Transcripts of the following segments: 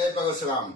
जय परशुराम।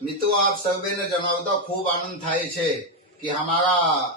मित्रों, आप सर्वे ने जनावता खूब आनंद थाय छे कि हमारा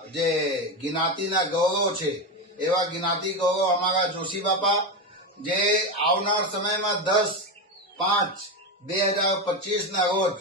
जे गिनाती ना गौरव छे एवा गिनाती गौरव हमारा जोशी बापा जे आवनार समय में 10/5/2025 ना रोज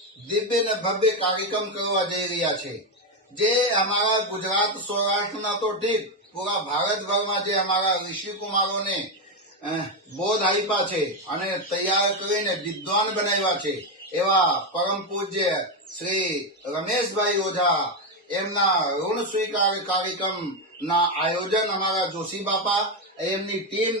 दिव्य ने भव्य कार्यक्रम करवा जई रह्या छे। जे हमारा गुजरात सौराष्ट्र ना तो ठीक पूरा भारत भर में जे हमारा ऋषि कुमारों ने बोध आप्या छे अने तैयार करीने विद्वान बनाव्या छे एवा परम पूज्य श्री रमेशभाई ओझा एमना ऋण स्वीकार कार्यक्रम ना आयोजन अमारा जोशी बापा एमनी टीम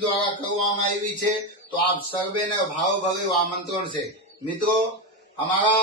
द्वारा करवामां आवी छे। तो आप सर्वे ने भावभर्યું आमंत्रण छे। मित्रों, हमारा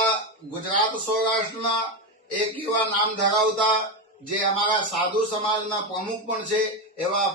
गुजरात सौराष्ट्रना एक एवा नाम धरावता जे हमारा साधु समाजना प्रमुख पण छे एवा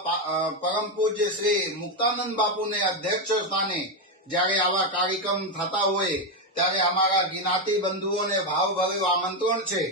परम पूज्य श्री मुक्तानंद बापू ने अध्यक्ष स्थाने जયારે आवा कार्यक्रम थता होय त्यारे हमारा ज्ञाति बंधुओं ने भावभर्યું आमंत्रण छे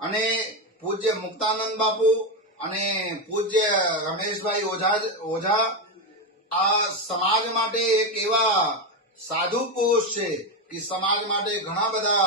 अने पूज्य मुक्तानंद बापू अने पूज्य रमेशभाई ओझा आ समाज माटे एक एवा साधु पुरुष छे कि समाज माटे घणा बधा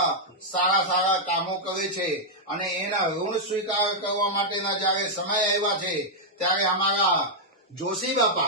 सारा सारा कामो करे छे अने एना ऋण स्वीकार करवा माटेना ज्यारे समय आव्या छे त्यारे हमारा जोशी बापा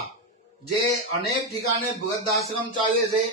जे अनेक ठिकाणे वृद्धाश्रम चाले छे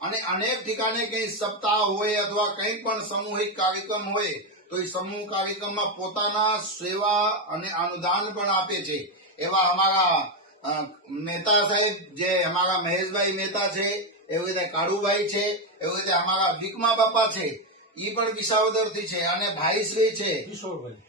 अने अनेक ठिकाणे कई सप्ताह होय अथवा कई पण सामूहिक कार्यक्रम होय तो ए समूह कार्यक्रम में पोताना सेवा अने अनुदान पण आपे छे। एवा हमारा मेहता साहेब जे हमारा महेशभाई मेहता छे, एवी रीते काळुभाई छे, एवी रीते हमारा विकमा बापा छे ई पण विसावदरथी छे अने भाईश्री छे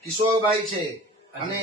किशोरभाई छे अने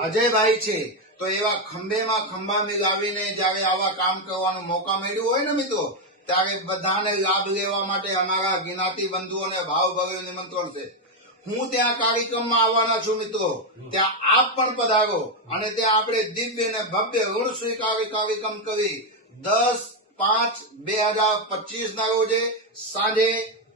अजयभाई छे। तो एवा खंभे में खंभा मिलावीने ज्यारे आवा काम करवानो मौका मळ्यो होय ने मित्रों त्यारे बधाने लाभ लेवा माटे अमारा ज्ञाति बंधुओने भावभर्યું निमंत्रण छे। हूँ त्या कार्यक्रम में आववाना छुं मित्रों, त्या आप पण पधारो अने त्या आपणे दिव्य ने भव्य ऋण स्वीकार कार्यक्रम करी 10/5/2025 ना रोजे सांजे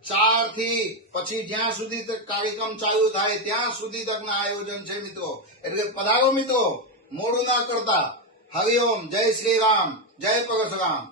4 थी पछी ज्यां सुधी तक कार्यक्रम चालू थाय त्यां सुधी तकना आयोजन छे मित्रों। एटले पधारो मित्रों, मोडुं ना करता। हरिओम, जय श्री राम, जय परशुराम।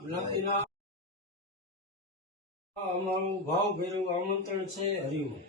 અમારું ભાવભર્યું આમંત્રણ છે. હરિઓમ.